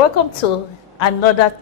welcome to another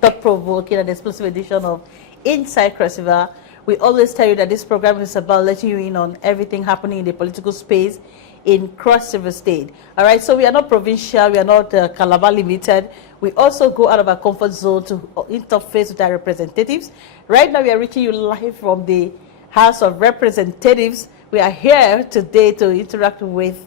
thought-provoking and explosive edition of Inside Cross River. We always tell you that this program is about letting you in on everything happening in the political space in Cross River State. All right, so we are not provincial, we are not Calabar limited. We also go out of our comfort zone to interface with our representatives. Right now, we are reaching you live from the House of Representatives. We are here today to interact with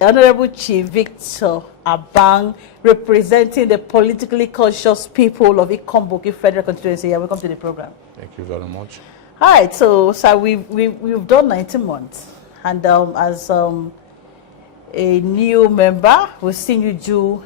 Honorable Chief Victor Abang, representing the politically conscious people of Ikomboki Federal Constituency. Welcome to the program. Thank you very much. All right, so we've done 19 months, and as a new member, we've seen you do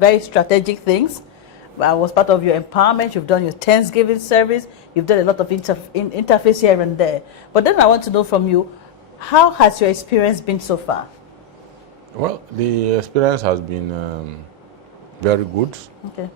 very strategic things. I was part of your empowerment. You've done your Thanksgiving service. You've done a lot of interface here and there. But then I want to know from you, how has your experience been so far? Well, the experience has been very good. Okay.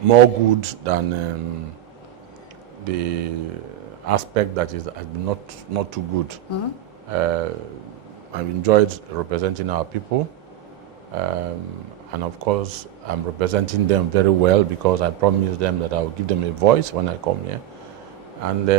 More good than the aspect that has been not too good. Mm-hmm. I've enjoyed representing our people, and of course I'm representing them very well because I promised them that I will give them a voice when I come here, and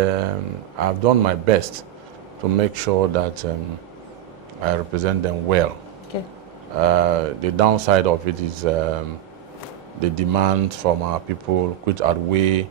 I've done my best to make sure that I represent them well. Okay. The downside of it is the demands from our people, which outweigh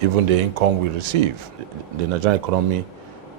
even the income we receive. The Nigerian economy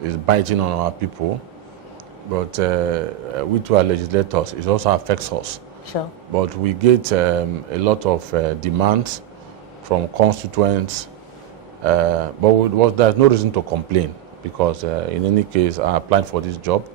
is biting on our people, but we too are legislators. It also affects us. Sure. But we get a lot of demands from constituents, but there's no reason to complain because in any case, I applied for this job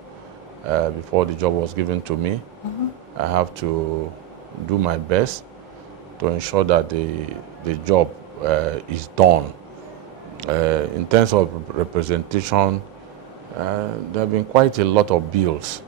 before the job was given to me. Mm-hmm. I have to do my best to ensure that the job is done. In terms of representation, there have been quite a lot of bills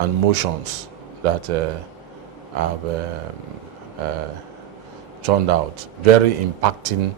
and motions that have churned out. Very impacting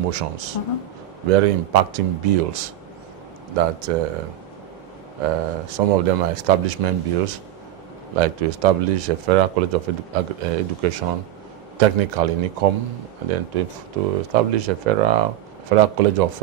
motions, mm-hmm. Very impacting bills that some of them are establishment bills, like to establish a Federal College of Education, technical in Ikom, and then to establish a Federal College of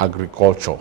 Agriculture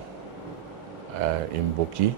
in Boki,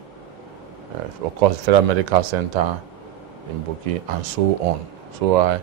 of course, Federal Medical Center in Boki, and so on. So it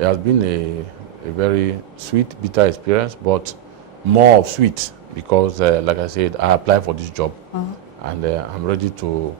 has been a very sweet, bitter experience, but more of sweet because, like I said, I applied for this job, mm-hmm. and I'm ready to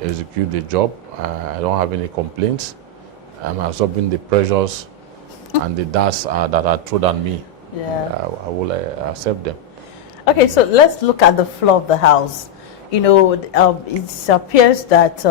execute the job. I don't have any complaints. I'm absorbing the pressures and the dust that are thrown at me. Yeah. I will accept them. Okay, so let's look at the floor of the House. You know, it appears that,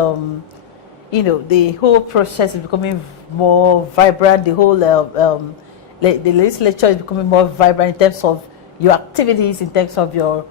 the whole process is becoming more vibrant. The whole, the legislature is becoming more vibrant in terms of your activities, in terms of your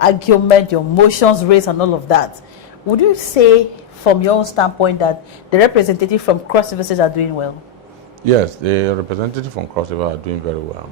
argument, your motions raised, and all of that. Would you say, from your own standpoint, that the representatives from Cross River State are doing well? Yes, the representatives from Cross River are doing very well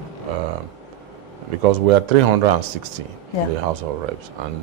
because we are 360 in the House of Reps, and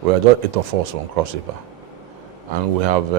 we are just 8 of us from Cross River, and we have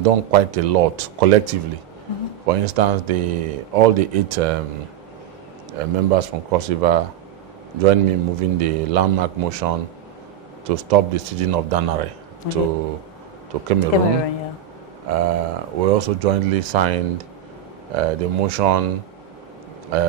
done quite a lot collectively. Mm-hmm. For instance, all the 8 members from Cross River joined me in moving the landmark motion to stop the sieging of Danare. Mm-hmm. to Cameroon. We also jointly signed the motion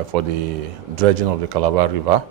for the dredging of the Calabar River,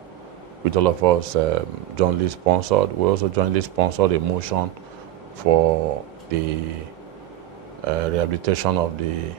which all of us jointly sponsored. We also jointly sponsored a motion for the rehabilitation of the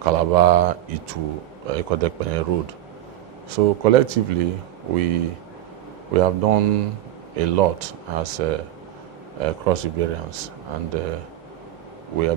Calabar-Itu-Ekodekpene road. So collectively, we have done a lot as Cross Riverians, and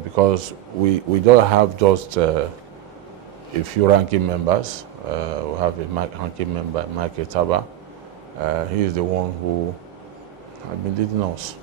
because we don't have just a few ranking members. We have a ranking member, Mike Etaba. He is the one who has been leading us,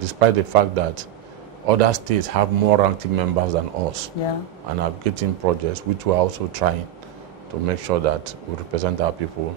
despite the fact that other states have more ranking members than us, and are getting projects which we are also trying to make sure that we represent our people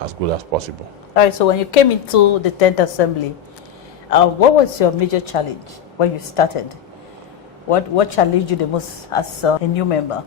as good as possible. All right, so when you came into the 10th Assembly, what was your major challenge when you started? What challenged you the most as a new member?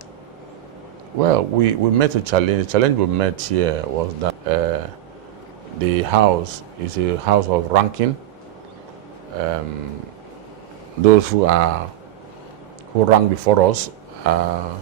Well, we met a challenge. The challenge we met here was that the house is a house of ranking. Those who rank before us are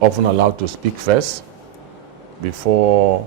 often allowed to speak first before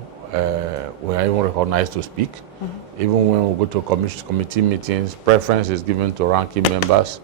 we are even recognized to speak. Mm-hmm. Even when we go to committee meetings, preference is given to ranking members.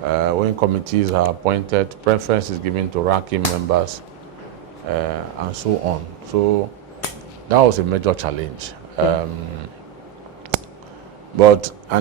When committees are appointed, preference is given to ranking members, and so on. So that was a major challenge. And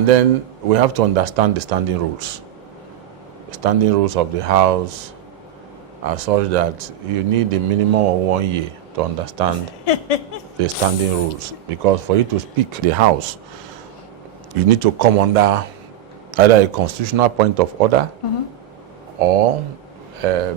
then we have to understand the standing rules. The standing rules of the House are such that you need a minimum of 1 year to understand the standing rules. Because for you to speak the House, you need to come under either a constitutional point of order, mm-hmm. or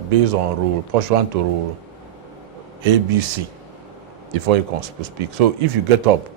based on rule, pursuant to rule ABC, before you can speak. So if you get up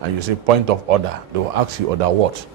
and you say point of order, they will ask you order what?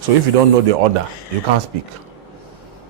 So if you don't know the order, you can't speak.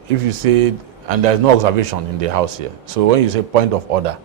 If you say, and there's no observation in the House here, so when you say point of order,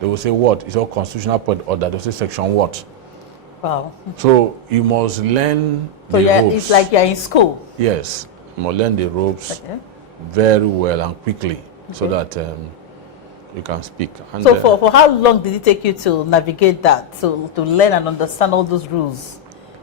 they will say what? It's a constitutional point of order. They'll say section what? Wow. So you must learn the ropes. It's like you're in school. Yes, you must learn the ropes very well and quickly, so that you can speak. And so for how long did it take you to navigate that, to learn and understand all those rules,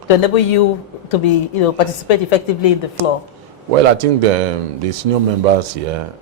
to enable you to be, participate effectively in the floor? Well, I think the senior members here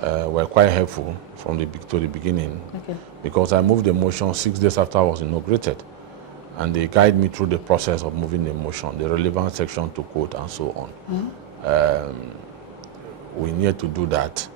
were quite helpful from to the beginning, because I moved the motion 6 days after I was inaugurated, and they guide me through the process of moving the motion, the relevant section to quote, and so on. Mm-hmm. We need to do that.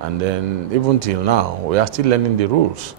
And then even till now, we are still learning the rules.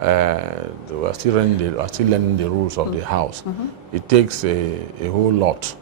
We are still learning the rules of the House. Mm-hmm. It takes a whole lot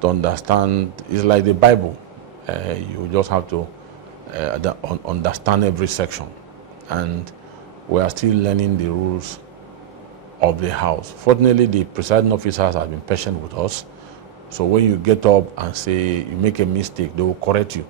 to understand. It's like the Bible. You just have to understand every section. And we are still learning the rules of the House. Fortunately, the presiding officers have been patient with us. So when you get up and say you make a mistake, they will correct you.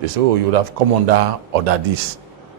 They say, oh, you would have come under order this,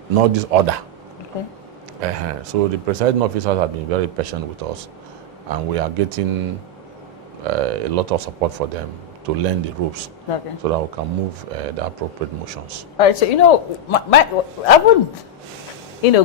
not this order. Okay. So the presiding officers have been very patient with us, and we are getting a lot of support for them to learn the ropes, so that we can move the appropriate motions. All right, so, I haven't,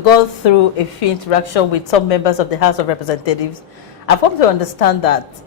gone through a few interaction with some members of the House of Representatives. I've come to understand that,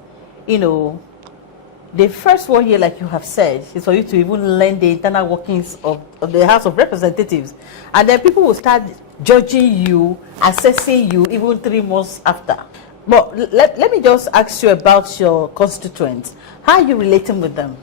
the first 1 year, like you have said, is for you to even learn the internal workings of the House of Representatives. And then people will start judging you, assessing you, even 3 months after. But let me just ask you about your constituents. How are you relating with them?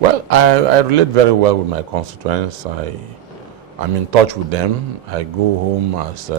Well, I relate very well with my constituents. I'm in touch with them. I go home as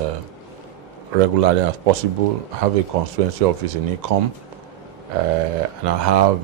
regularly as possible. I have a constituency office in Ecom. And I have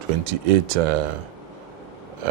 28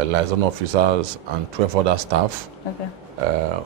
liaison officers and 12 other staff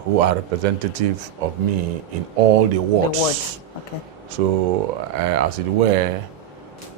who are representative of me in all the wards. Okay. So, as it were,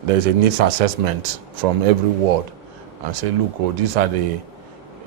there's a needs assessment from every ward, and say, look, these are the,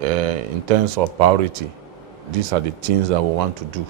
in terms of priority, these are the things that we want to do,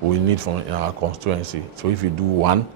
we need from our constituency. So if you do one,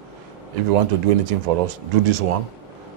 if you want to do anything for us, do this one.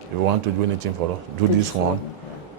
If you want to do anything for us, do this one.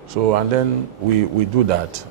So, and then we do that.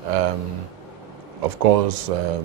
Of course, the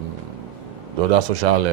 other social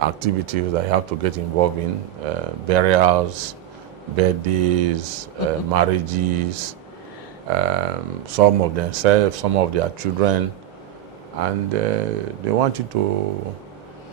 activities that you have to get involved in, burials, birthdays, marriages, some of themselves, some of their children, and they want you to,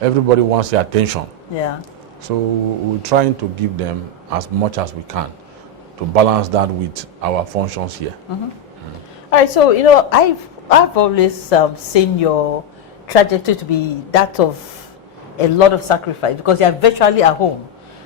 everybody wants your attention. Yeah. So we're trying to give them as much as we can to balance that with our functions here. Mm-hmm. Mm-hmm. All right, so I've always seen your trajectory to be that of a lot of sacrifice, because you're virtually at home.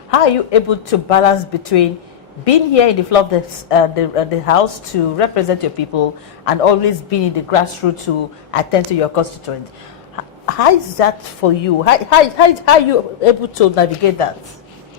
How are you able to balance between being here in the floor of the House to represent your people and always being in the grassroots to attend to your constituents? How is that for you? How are you able to navigate that?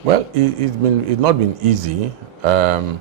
Well, it's not been easy, but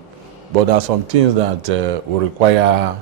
there are some things that will require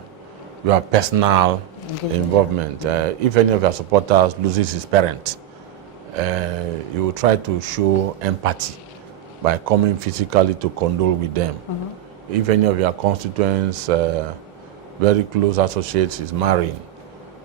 your personal involvement. If any of your supporters loses his parent, you will try to show empathy by coming physically to condole with them. If any of your constituents, very close associates, is marrying,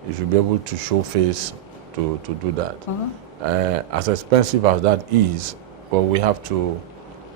you should be able to show face to do that. As expensive as that is, but we have to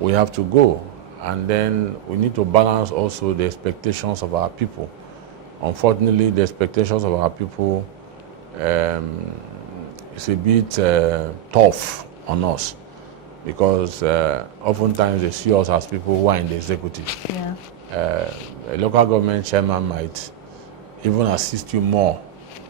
go, and then we need to balance also the expectations of our people. Unfortunately, the expectations of our people is a bit tough on us, because oftentimes they see us as people who are in the executive. Yeah. A local government chairman might even assist you more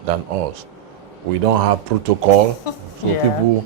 than us. We don't have protocol, so people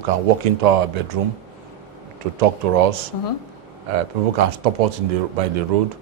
can walk into our bedroom to talk to us. People can stop us by the road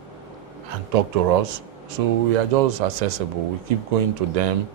and talk to us. So we are just accessible. We keep going to them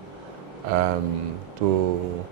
to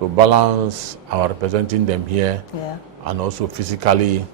balance our representing them here, and also physically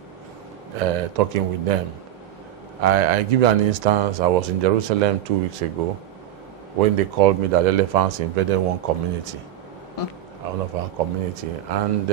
talking with them. I give you an instance. I was in Jerusalem 2 weeks ago when they called me that elephants invaded one community, one of our community, and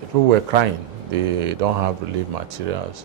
people were crying. They don't have relief materials.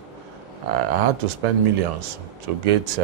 I had to spend millions to get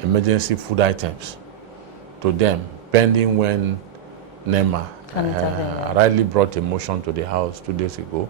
emergency food items to them, pending when NEMA rightly brought a motion to the House 2 days ago,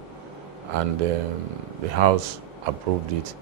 and the House approved it,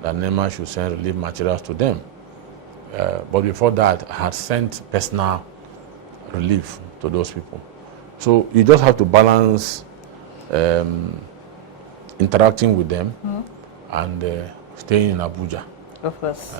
that NEMA should send relief materials to them. But before that, I had sent personal relief to those people. So you just have to balance interacting with them and staying in Abuja. Of course.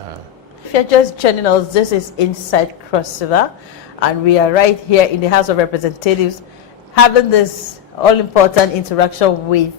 If you're just joining us, this is Inside Cross River, and we are right here in the House of Representatives having this all-important interaction with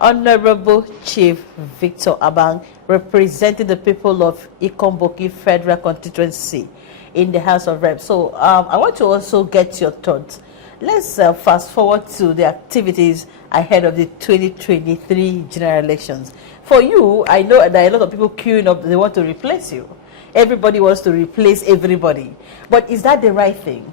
Honorable Chief Victor Abang, representing the people of Ikomboki Federal Constituency in the House of Reps. So I want to also get your thoughts. Let's fast forward to the activities ahead of the 2023 general elections. For you, I know that a lot of people queuing up, they want to replace you. Everybody wants to replace everybody. But is that the right thing?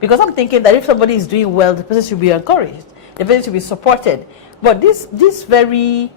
Because I'm thinking that if somebody is doing well, the person should be encouraged. The person should be supported. But this very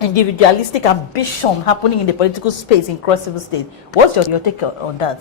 individualistic ambition happening in the political space in Cross River State, what's your take on that?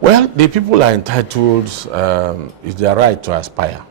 Well, the people are entitled, it's their right to aspire.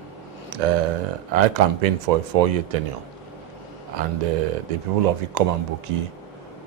I campaigned for a 4-year tenure, and the people of Ikom and Boki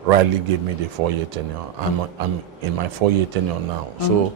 rightly gave me the 4-year tenure. I'm in my 4-year tenure now. So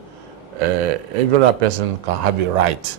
every other person can have a right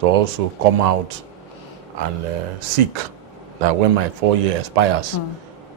to also come out and seek that when my 4-year expires,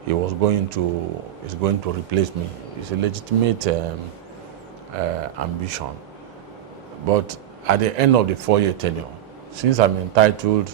is going to replace me. It's a legitimate ambition. But at the end of the 4-year tenure, since I'm entitled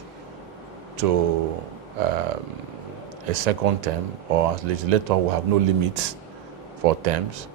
to a second term, or as legislator we have no limits for terms,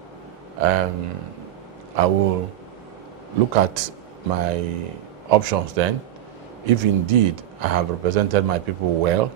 I will look at my options then. If indeed I have represented my people well,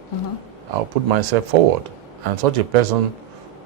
I'll put myself forward. And such a person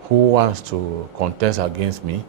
who wants to contest against me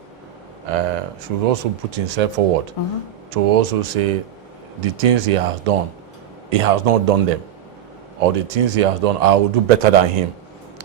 should also put himself forward to also say the things he has done, he has not done them. Or the things he has done, I will do better than him.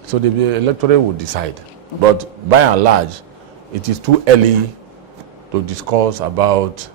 So the electorate will decide. But by and large, it is too early to discuss about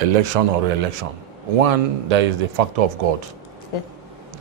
election or re-election. One, there is the factor of God.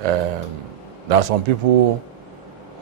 There are some people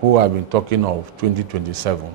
who have been talking of 2027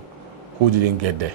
who didn't get there.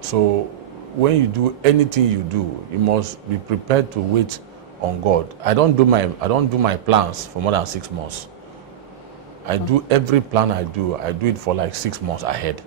So when you do anything you do, you must be prepared to wait on God. I don't do my plans for more than 6 months. I do every plan I do it for like 6 months ahead.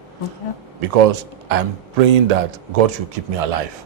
Because I'm praying that God should keep me alive.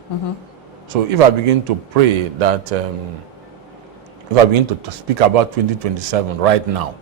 So if I begin to pray that, if I begin to speak about 2027 right now,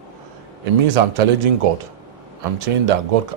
it means I'm challenging God. I'm saying that God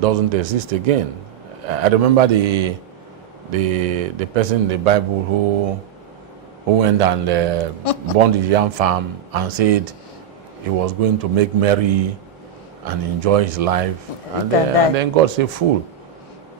doesn't exist again. I remember the person in the Bible who went and bought his yam farm and said he was going to make merry and enjoy his life. And then God said, fool,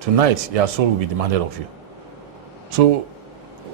tonight your soul will be demanded of you. So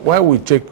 why we think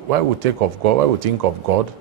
of God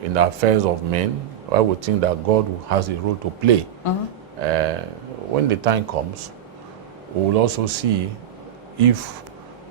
in the affairs of men, why we think that God has a role to play. When the time comes, we will also see if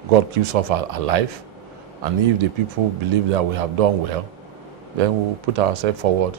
God keeps us alive, and if the people believe that we have done well, then we'll put ourselves forward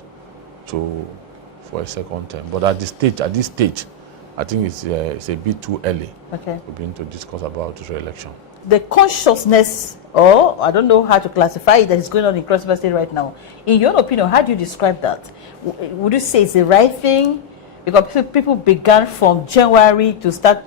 for a second term. But at this stage, I think it's a bit too early to begin to discuss about re-election. The consciousness, or I don't know how to classify it, that is going on in Cross River State right now. In your opinion, how do you describe that? Would you say it's the right thing? Because people began from January to start,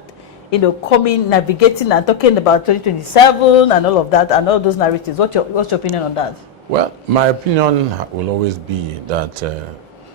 coming, navigating and talking about 2027 and all of that and all those narratives. What's your opinion on that? Well, my opinion will always be that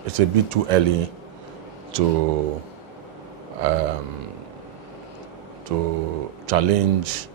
it's a bit too early to challenge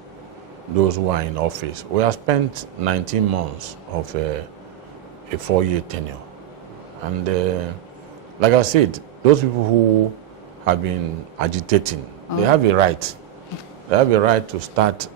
those who are in office. We have spent 19 months of a 4-year tenure. And like I said, those people who have been agitating, they have a right. They have a right to start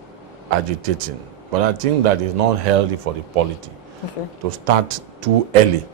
agitating. But I think that is not healthy for the polity to start too early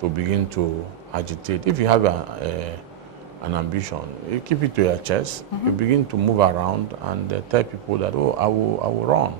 to begin to agitate. If you have an ambition, you keep it to your chest, you begin to move around and tell people that, I will run.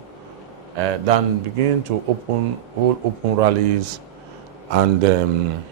Then begin to hold open rallies and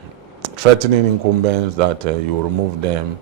threatening incumbents that you will remove them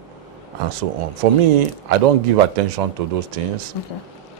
and so on. For me, I don't give attention to those things.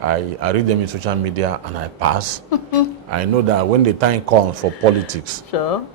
I read them in social media and I pass. I know that when the time comes for politics,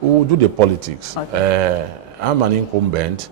we will do the politics. I'm an incumbent.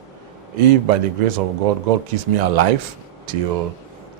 If by the grace of God, God keeps me alive till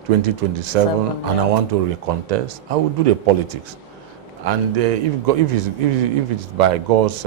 2027 and I want to recontest, I will do the politics. And if it's by God's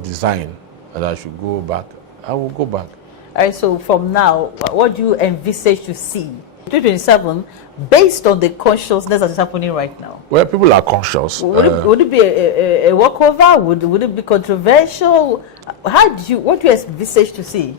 design that I should go back, I will go back. All right, so from now, what do you envisage to see 2027 based on the consciousness that is happening right now? Well, people are conscious. Would it be a walkover? Would it be controversial? What do you envisage to see?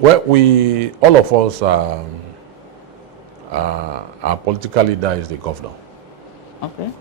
Well, all of us, our political leader is the governor.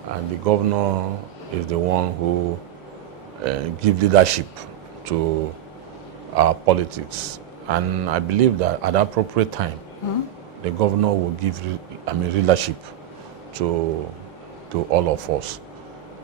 And the governor is the one who gives leadership to our politics. And I believe that at the appropriate time, the governor will give leadership to all of us.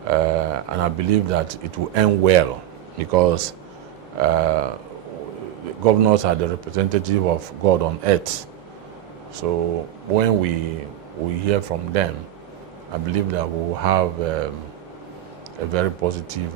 And I believe that it will end well because governors are the representative of God on earth. So when we hear from them, I believe that we will have a very positive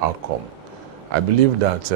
outcome. I believe that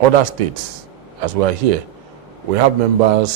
other states, as we are here, we have a member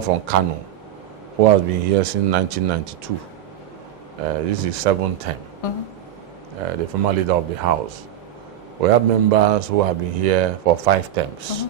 from Kano who has been here since 1992. This is 7th term, the former leader of the House. We have members who have been here for 5 terms.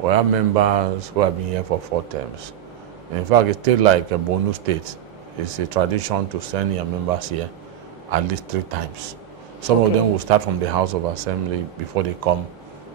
We have members who have been here for 4 terms. In fact, a state like Borno State, it's a tradition to send your members here at least 3 times. Some of them will start from the House of Assembly before they come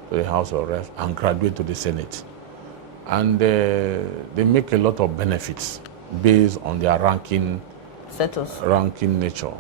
to the House of Reps and graduate to the Senate. And they make a lot of benefits based on their ranking nature.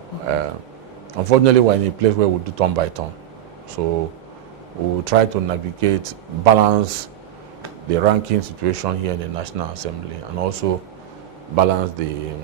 Unfortunately, we're in a place where we do turn by turn. So we'll try to navigate, balance the ranking situation here in the National Assembly and also balance the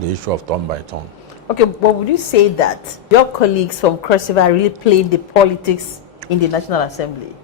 issue of turn by turn. Okay, but would you say that your colleagues from Cross River are really playing the politics in the National Assembly?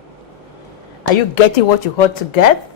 Are you getting what you ought to get?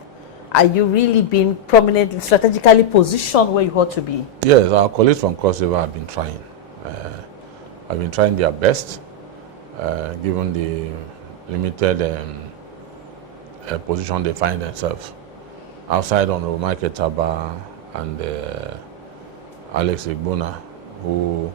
Are you really being prominently, strategically positioned where you ought to be? Yes, our colleagues from Cross River have been trying. Have been trying their best, given the limited position they find themselves. Outside on Michael Taba and Alex Igbona, who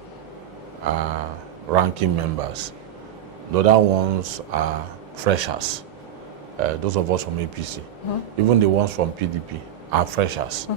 are ranking members. The other ones are freshers. Those of us from APC, even the ones from PDP are freshers.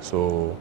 So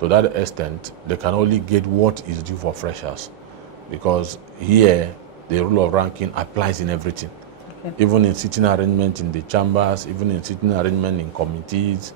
to that extent, they can only get what is due for freshers, because here the rule of ranking applies in everything, even in sitting arrangement in the chambers, even in sitting arrangement in committees,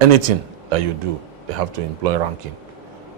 anything that you do, they have to employ ranking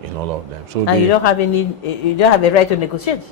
in all of them. So and you don't have a right to negotiate.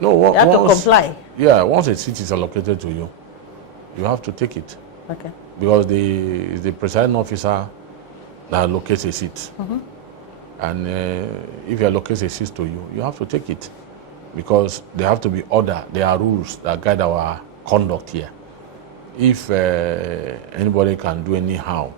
No, you have to comply. Yeah, once a seat is allocated to you, you have to take it. Okay. Because the presiding officer that allocates a seat. And if he allocates a seat to you, you have to take it. Because there have to be order. There are rules that guide our conduct here. If anybody can do anyhow,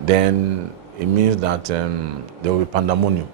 then it means that there will be pandemonium,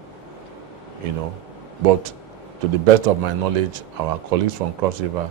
But to the best of my knowledge, our colleagues from Cross River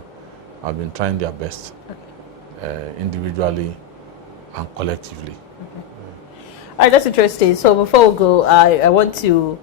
have been trying their best, individually and collectively. All right, that's interesting. So before we go, I want to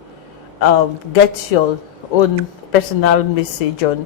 get your own personal message on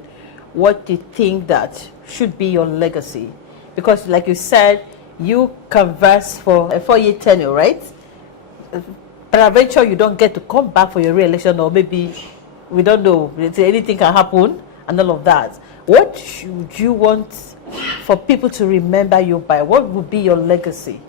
what you think that should be your legacy. Because like you said, you canvass for a 4-year tenure, right? Peradventure, you don't get to come back for your re-election, or maybe, we don't know, anything can happen and all of that. What should you want for people to remember you by? What would be your legacy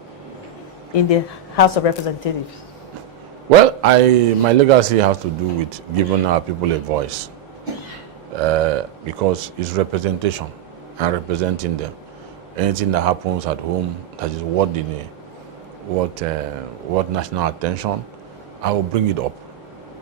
in the House of Representatives? Well, my legacy has to do with giving our people a voice, because it's representation and representing them. Anything that happens at home that is worth national attention, I will bring it up.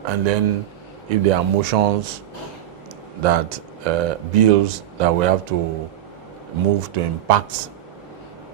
And then if there are motions that bills that we have to move to impact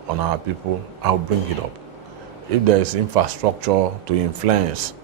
on our people, I'll bring it up. If there is infrastructure to influence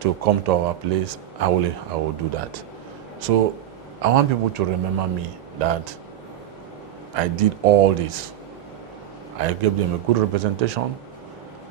to come to our place, I will do that. So I want people to remember me that I did all this. I gave them a good representation.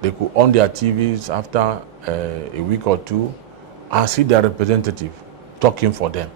They could on their TVs after a week or two and see their representative talking for them.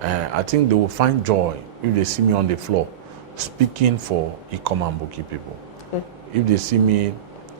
I think they will find joy if they see me on the floor speaking for Ikom and Boki people. Okay. If they see me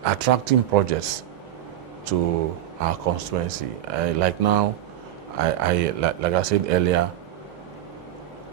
attracting projects to our constituency. Like now, like I said earlier,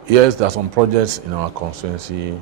yes, there are some projects in our constituency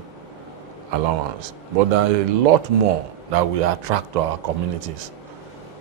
allowance, but there are a lot more that we attract to our communities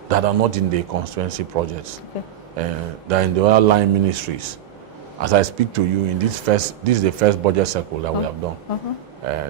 that are not in the constituency projects. Okay. That are in the other line ministries. As I speak to you, this is the first budget cycle that we have done.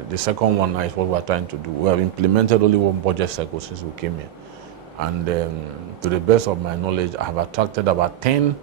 The second one is what we are trying to do. We have implemented only one budget cycle since we came here. And to the best of my knowledge, I have attracted about 10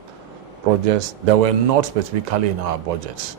projects that were not specifically in our budgets.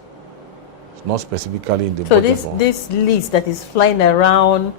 It's not specifically in the budget. So this list that is flying around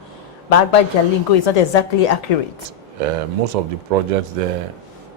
Bagba Jalingo is not exactly accurate? Most of the projects there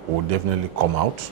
will definitely come out.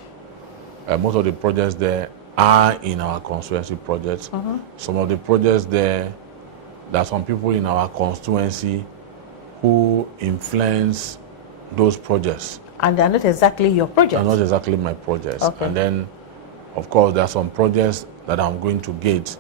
Most of the projects there are in our constituency projects. Some of the projects there are some people in our constituency who influence those projects. And they're not exactly your projects? They're not exactly my projects. Okay. And then, of course, there are some projects that I'm going to get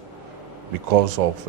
because of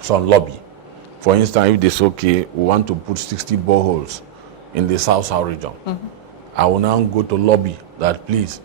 some lobby. For instance, if they say, okay, we want to put 60 boreholes in the South region, I will now go to lobby that, please,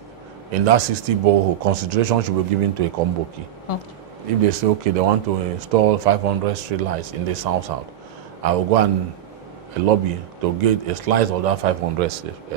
in that 60 borehole, consideration should be given to a Komboki. If they say, okay, they want to install 500 street lights in the South, I will go and lobby to get a slice of that 500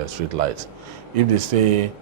street lights. If they say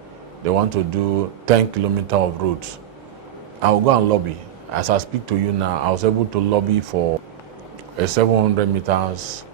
they want to do 10 kilometers of roads, I will go and lobby. As I speak to you now, I was able to lobby for a 700 meters,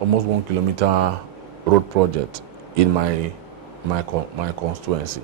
almost 1 kilometer road project in my constituency.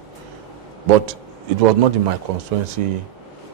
But it was not in my constituency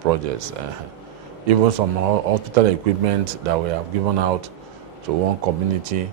projects. Even some hospital equipment that we have given out to one community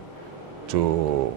to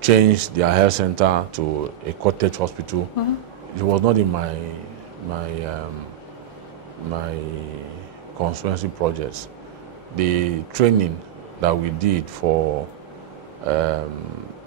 change their health center to a cottage hospital. It was not in my constituency projects. The training that we did for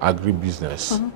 agribusiness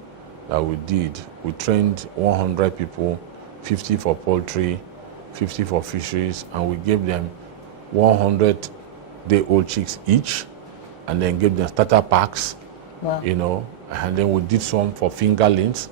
that we did, we trained 100 people, 50 for poultry, 50 for fisheries, and we gave them 100-day-old chicks each, and then gave them starter packs Wow. You know, and then we did some for fingerlings,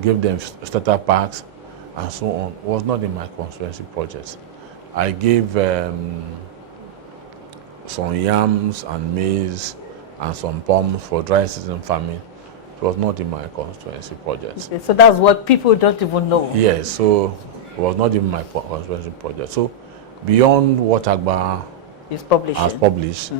gave them starter packs, and so on. It was not in my constituency projects. I gave some yams and maize and some palms for dry season farming. It was not in my constituency projects. Okay, so that's what people don't even know. Yes, so it was not in my constituency project. So beyond what Agba has published,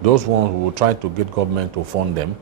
those ones who will try to get government to fund them,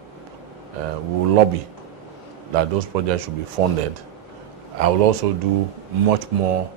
we will lobby that those projects should be funded. I will also do much more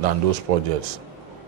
than those projects.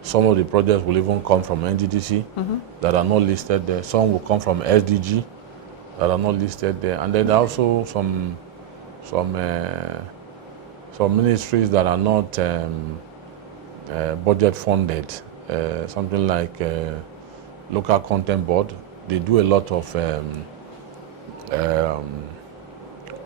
Some of the projects will even come from NDDC that are not listed there. Some will come from SDG that are not listed there. And then there are also some ministries that are not budget funded. Something like local content board. They do a lot of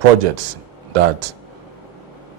projects that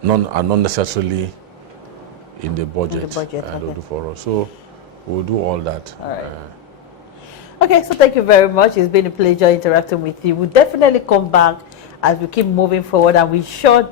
are not necessarily in the budget, okay. They'll do for us. So we'll do all that. All right. Okay, so thank you very much. It's been a pleasure interacting with you. We'll definitely come back as we keep moving forward, and we should,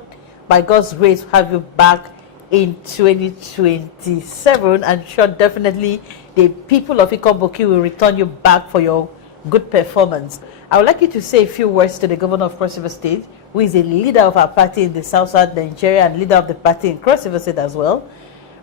by God's grace, have you back in 2027. And sure, definitely the people of Ikomboki will return you back for your good performance. I would like you to say a few words to the governor of Cross River State, who is a leader of our party in the South Nigeria and leader of the party in Cross River State as well.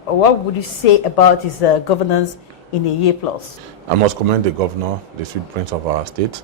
What would you say about his governance in a year plus? I must commend the governor, the sweet prince of our state,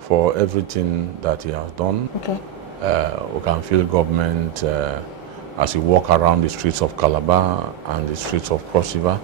for everything that he has done. Okay. We can feel government as you walk around the streets of Calabar and the streets of Cross River.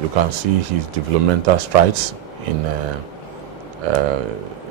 You can see his developmental strides in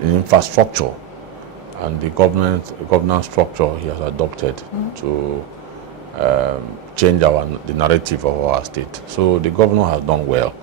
infrastructure and the governance structure he has adopted to change the narrative of our state. So the governor has done well,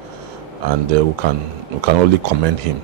and we can only commend him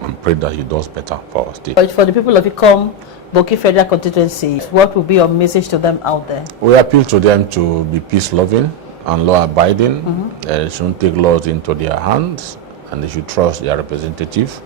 and pray that he does better for our state. But for the people of Ikomboki Federal Constituency, what will be your message to them out there? We appeal to them to be peace-loving and law-abiding. They shouldn't take laws into their hands, and they should trust their representative.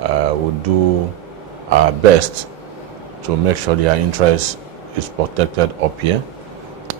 We'll do our best to make sure their interest is protected up here.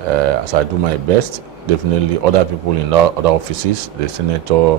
As I do my best, definitely other people in other offices, the senator,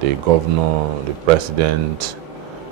the governor, the president,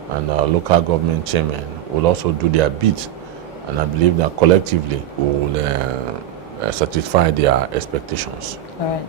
and our local government chairman will also do their bit. And I believe that collectively we will satisfy their expectations. All right.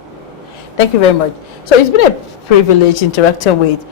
Thank you very much. So it's been a privilege interacting with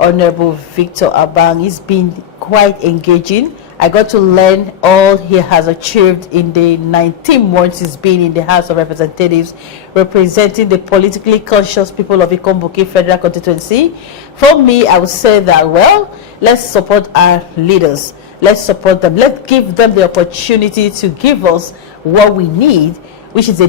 Honorable Victor Abang. He's been quite engaging. I got to learn all he has achieved in the 19 months he's been in the House of Representatives, representing the politically conscious people of Ikomboki Federal Constituency. For me, I would say that, well, let's support our leaders. Let's support them. Let's give them the opportunity to give us what we need, which is the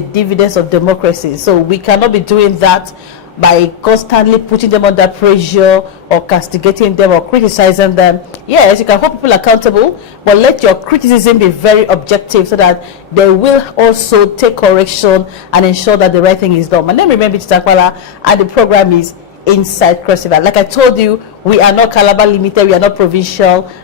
dividends of democracy. So we cannot be doing that by constantly putting them under pressure or castigating them or criticizing them. Yes, you can hold people accountable, but let your criticism be very objective so that they will also take correction and ensure that the right thing is done. My name is Takwala, and the program is Inside Cross River. Like I told you, we are not Calabar Limited, we are not provincial,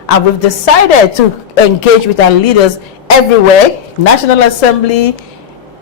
and we've decided to engage with our leaders everywhere, National Assembly,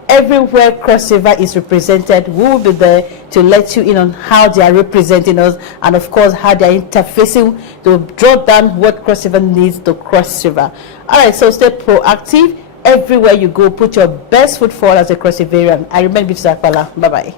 everywhere Cross River is represented. We will be there to let you in on how they are representing us, and of course how they are interfacing to draw down what Cross River needs to Cross River. All right, so stay proactive everywhere you go. Put your best foot forward as a Cross Riverian. I remain Bishop Akpala. Bye bye.